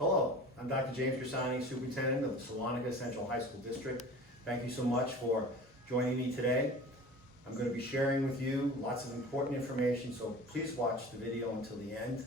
Hello, I'm Dr. James Grisani, Superintendent of the Salonica Central High School District. Thank you so much for joining me today. I'm going to be sharing with you lots of important information, so please watch the video until the end.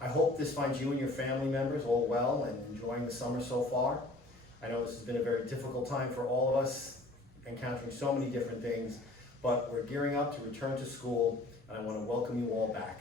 I hope this finds you and your family members all well and enjoying the summer so far. I know this has been a very difficult time for all of us, encountering so many different things, but we're gearing up to return to school, and I want to welcome you all back.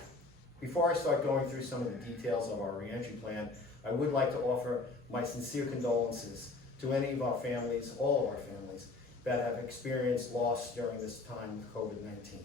Before I start going through some of the details of our reentry plan, I would like to offer my sincere condolences to any of our families, all of our families, that have experienced loss during this time with COVID-19.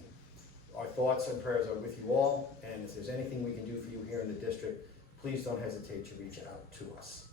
Our thoughts and prayers are with you all, and if there's anything we can do for you here in the district, please don't hesitate to reach out to us.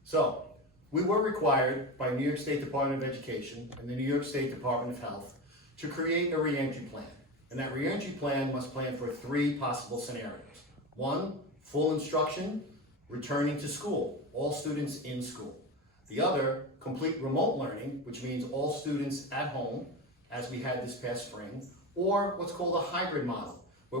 So, we were required by New York State Department of Education and the New York State Department of Health to create a reentry plan. And that reentry plan must plan for 3 possible scenarios. 1, full instruction, returning to school, all students in school. The other, complete remote learning, which means all students at home, as we had this past spring, or what's called a hybrid model, where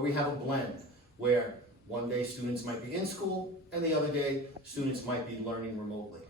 we have a blend, where one day students might be in school, and the other day students might be learning remotely.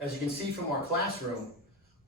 As you can see from our classroom,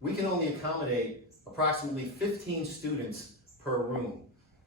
we can only accommodate approximately 15 students per room.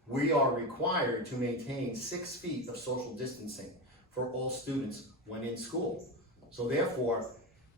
We are required to maintain 6 feet of social distancing for all students when in school. So therefore,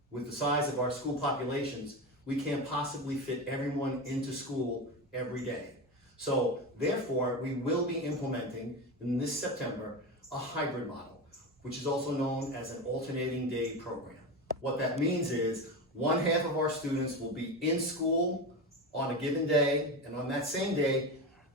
with the size of our school populations, we can't possibly fit everyone into school every day. So therefore, we will be implementing in this September a hybrid model, which is also known as an alternating day program. What that means is 1/2 of our students will be in school on a given day, and on that same day,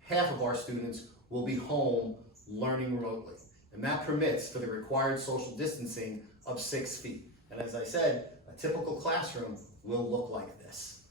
1/2 of our students will be home learning remotely. And that permits for the required social distancing of 6 feet. And as I said, a typical classroom will look like this.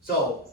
So,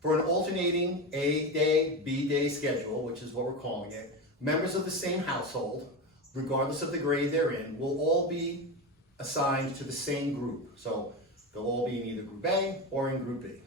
for an alternating A day, B day schedule, which is what we're calling it, members of the same household, regardless of the grade they're in, will all be assigned to the same group. So, they'll all be in either Group A or in Group B.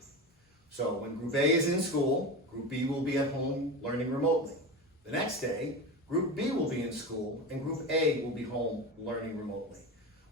So when Group A is in school, Group B will be at home learning remotely. The next day, Group B will be in school and Group A will be home learning remotely.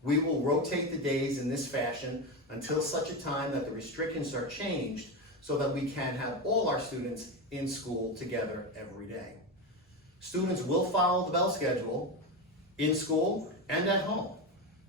We will rotate the days in this fashion until such a time that the restrictions are changed so that we can have all our students in school together every day. Students will follow the bell schedule in school and at home.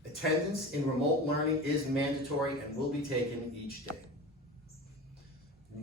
Attendance in remote learning is mandatory and will be taken each day.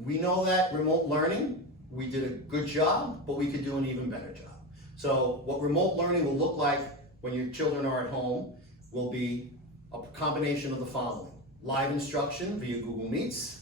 We know that remote learning, we did a good job, but we could do an even better job. So what remote learning will look like when your children are at home will be a combination of the following: live instruction via Google Meets,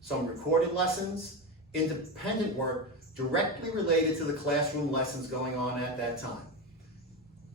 some recorded lessons, independent work directly related to the classroom lessons going on at that time.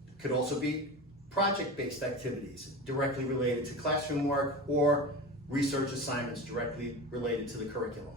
It could also be project-based activities directly related to classroom work or research assignments directly related to the curriculum.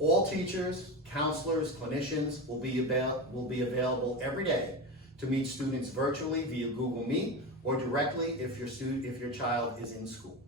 All teachers, counselors, clinicians will be available every day to meet students virtually via Google Meet or directly if your child is in school.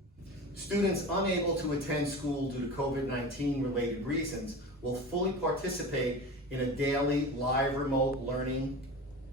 Students unable to attend school due to COVID-19 related reasons will fully participate in a daily live remote learning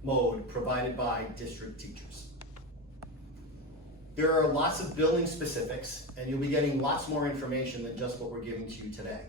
mode provided by district teachers. There are lots of building specifics, and you'll be getting lots more information than just what we're giving to you today.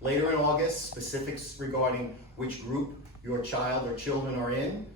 Later in August, specifics regarding which group your child or children are in,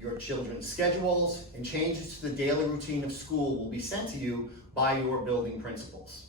your children's schedules, and changes to the daily routine of school will be sent to you by your building principals.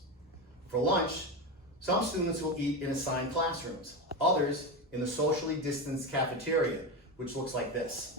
For lunch, some students will eat in assigned classrooms, others in the socially distanced cafeteria, which looks like this.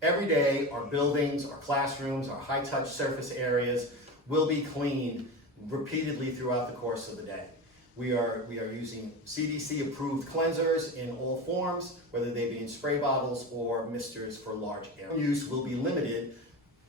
Every day, our buildings, our classrooms, our high-touch surface areas will be cleaned repeatedly throughout the course of the day. We are using CDC-approved cleansers in all forms, whether they be in spray bottles or misters for large areas. Use will be limited,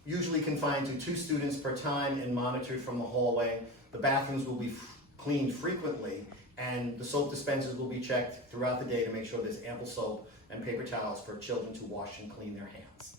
usually confined to 2 students per time and monitored from the hallway. The bathrooms will be cleaned frequently, and the soap dispensers will be checked throughout the day to make sure there's ample soap and paper towels for children to wash and clean their hands.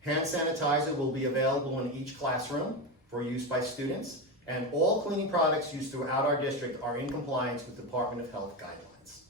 Hand sanitizer will be available in each classroom for use by students, and all cleaning products used throughout our district are in compliance with Department of Health guidelines.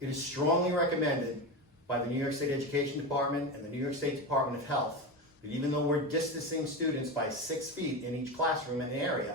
It is strongly recommended by the New York State Education Department and the New York State Department of Health that even though we're distancing students by 6 feet in each classroom in the area,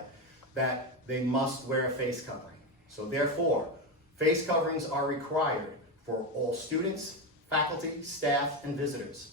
that they must wear a face covering. So therefore, face coverings are required for all students, faculty, staff, and visitors.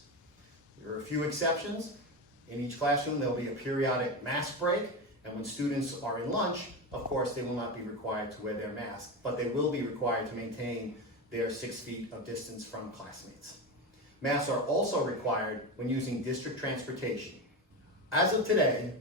There are a few exceptions. In each classroom, there'll be a periodic mask break, and when students are in lunch, of course, they will not be required to wear their mask, but they will be required to maintain their 6 feet of distance from classmates. Masks are also required when using district transportation. As of today,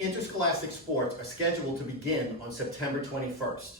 interscholastic sports are scheduled to begin on September 21st.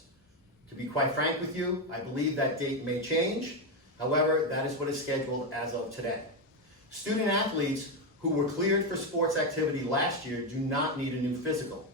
To be quite frank with you, I believe that date may change. However, that is what is scheduled as of today. Student athletes who were cleared for sports activity last year do not need a new physical.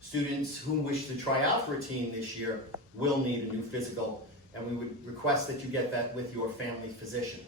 Students who wish to try out for a team this year will need a new physical, and we would request that you get that with your family physician.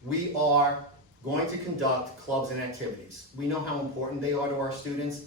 We are going to conduct clubs and activities. We know how important they are to our students,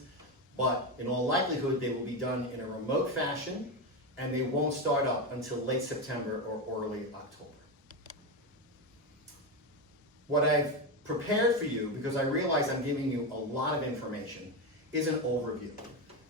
but in all likelihood, they will be done in a remote fashion, and they won't start up until late September or early October. What I've prepared for you, because I realize I'm giving you a lot of information, is an overview.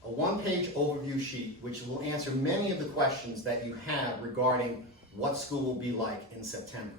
A one-page overview sheet which will answer many of the questions that you have regarding what school will be like in September.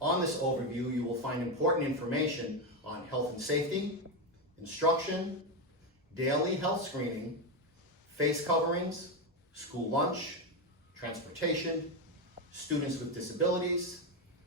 On this overview, you will find important information on health and safety, instruction, daily health screening, face coverings, school lunch, transportation, students with disabilities,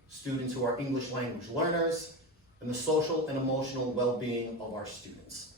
students who are English language learners, and the social and emotional well-being of our students.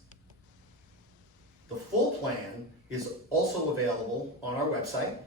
The full plan is also available on our website.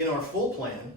In our full plan,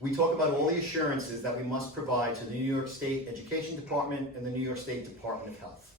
we talk about all the assurances that we must provide to the New York State Education Department and the New York State Department of Health.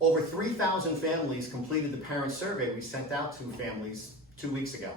Over 3,000 families completed the parent survey we sent out to families 2 weeks ago.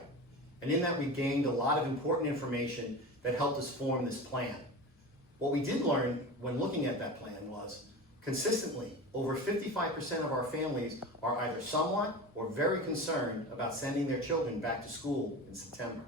And in that we gained a lot of important information that helped us form this plan. What we did learn when looking at that plan was consistently over 55% of our families are either somewhat or very concerned about sending their children back to school in September.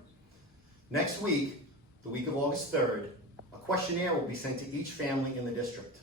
Next week, the week of August 3rd, a questionnaire will be sent to each family in the district.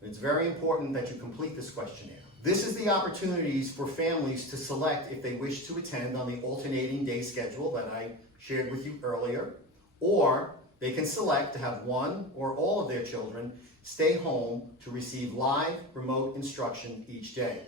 And it's very important that you complete this questionnaire. This is the opportunities for families to select if they wish to attend on the alternating day schedule that I shared with you earlier, or they can select to have one or all of their children stay home to receive live remote instruction each day.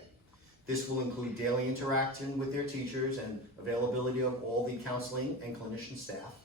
This will include daily interaction with their teachers and availability of all the counseling and clinician staff.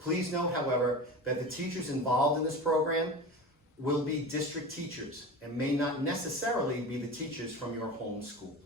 Please know, however, that the teachers involved in this program will be district teachers and may not necessarily be the teachers from your home school.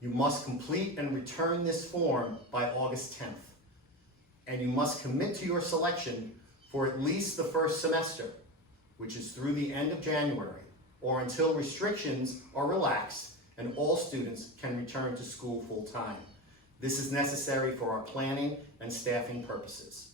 You must complete and return this form by August 10th. And you must commit to your selection for at least the first semester, which is through the end of January, or until restrictions are relaxed and all students can return to school full-time. This is necessary for our planning and staffing purposes.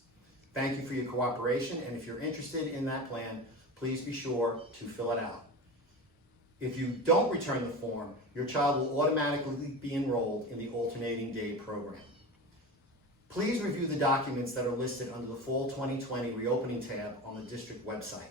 Thank you for your cooperation, and if you're interested in that plan, please be sure to fill it out. If you don't return the form, your child will automatically be enrolled in the alternating day program. Please review the documents that are listed under the Fall 2020 Reopening tab on the district website.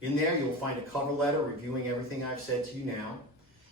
In there, you'll find a cover letter reviewing everything I've said to you now,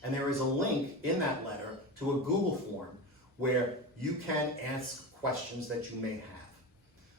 and there is a link in that letter to a Google form where you can ask questions that you may have.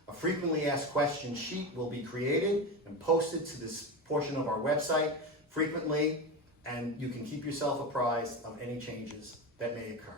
A frequently asked questions sheet will be created and posted to this portion of our website frequently, and you can keep yourself apprised of any changes that may occur.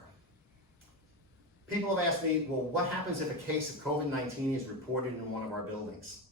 People have asked me, well, what happens if a case of COVID-19 is reported in one of our buildings?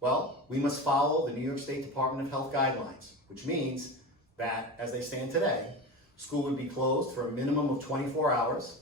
Well, we must follow the New York State Department of Health guidelines, which means that, as they stand today, school would be closed for a minimum of 24 hours.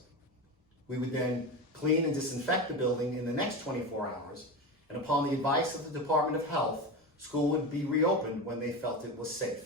We would then clean and disinfect the building in the next 24 hours, and upon the advice of the Department of Health, school would be reopened when they felt it was safe.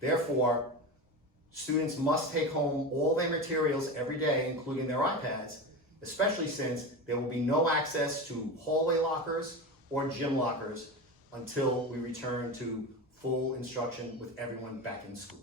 Therefore, students must take home all their materials every day, including their iPads, especially since there will be no access to hallway lockers or gym lockers until we return to full instruction with everyone back in school.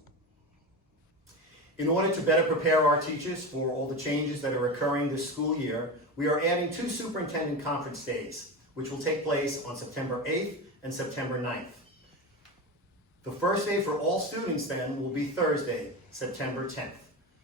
In order to better prepare our teachers for all the changes that are occurring this school year, we are adding 2 superintendent conference days, which will take place on September 8th and September 9th. The first day for all students then will be Thursday, September 10th.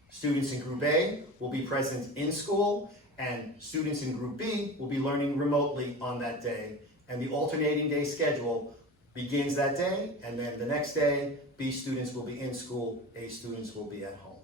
Students in Group A will be present in school, and students in Group B will be learning remotely on that day. And the alternating day schedule begins that day, and then the next day, B students will be in school, A students will be at home.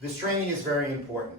This training is very important.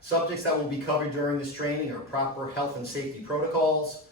Subjects that will be covered during this training are proper health and safety protocols,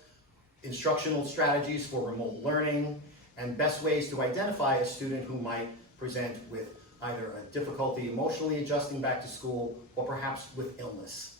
instructional strategies for remote learning, and best ways to identify a student who might present with either a difficulty emotionally adjusting back to school or perhaps with illness.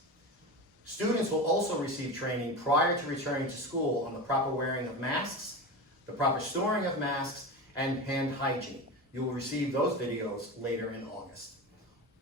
Students will also receive training prior to returning to school on the proper wearing of masks, the proper storing of masks, and hand hygiene. You will receive those videos later in August.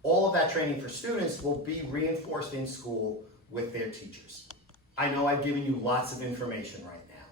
All of that training for students will be reinforced in school with their teachers. I know I've given you lots of information right now.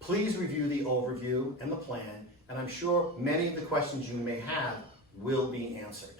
Please review the overview and the plan, and I'm sure many of the questions you may have will be answered.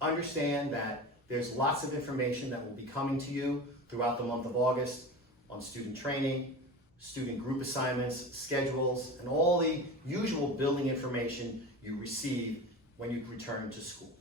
Understand that there's lots of information that will be coming to you throughout the month of August on student training, student group assignments, schedules, and all the usual building information you receive when you return to school.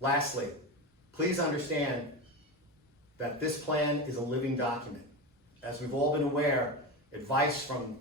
Lastly, please understand that this plan is a living document. As we've all been aware, advice from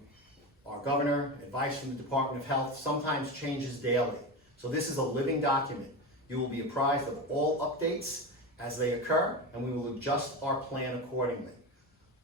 our governor, advice from the Department of Health sometimes changes daily. So this is a living document. You will be apprised of all updates as they occur, and we will adjust our plan accordingly.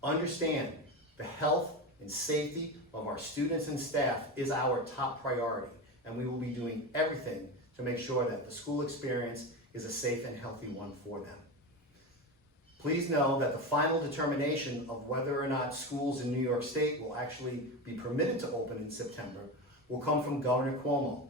Understand, the health and safety of our students and staff is our top priority, and we will be doing everything to make sure that the school experience is a safe and healthy one for them. Please know that the final determination of whether or not schools in New York State will actually be permitted to open in September will come from Governor Cuomo.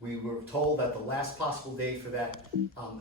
We were told that the last possible date for that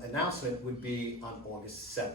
announcement would be on August 7th.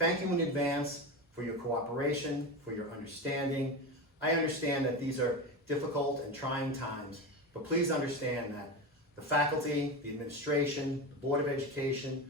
Thank you in advance for your cooperation, for your understanding. I understand that these are difficult and trying times, but please understand that the faculty, the administration, the Board of Education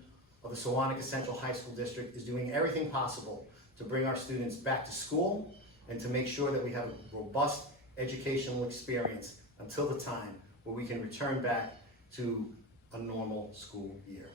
of the Sewanhaka Central High School District is doing everything possible to bring our students back to school and to make sure that we have a robust educational experience until the time where we can return back to a normal school year.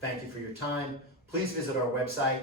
Thank you for your time. Please visit our website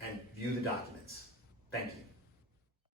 and view the documents. Thank you.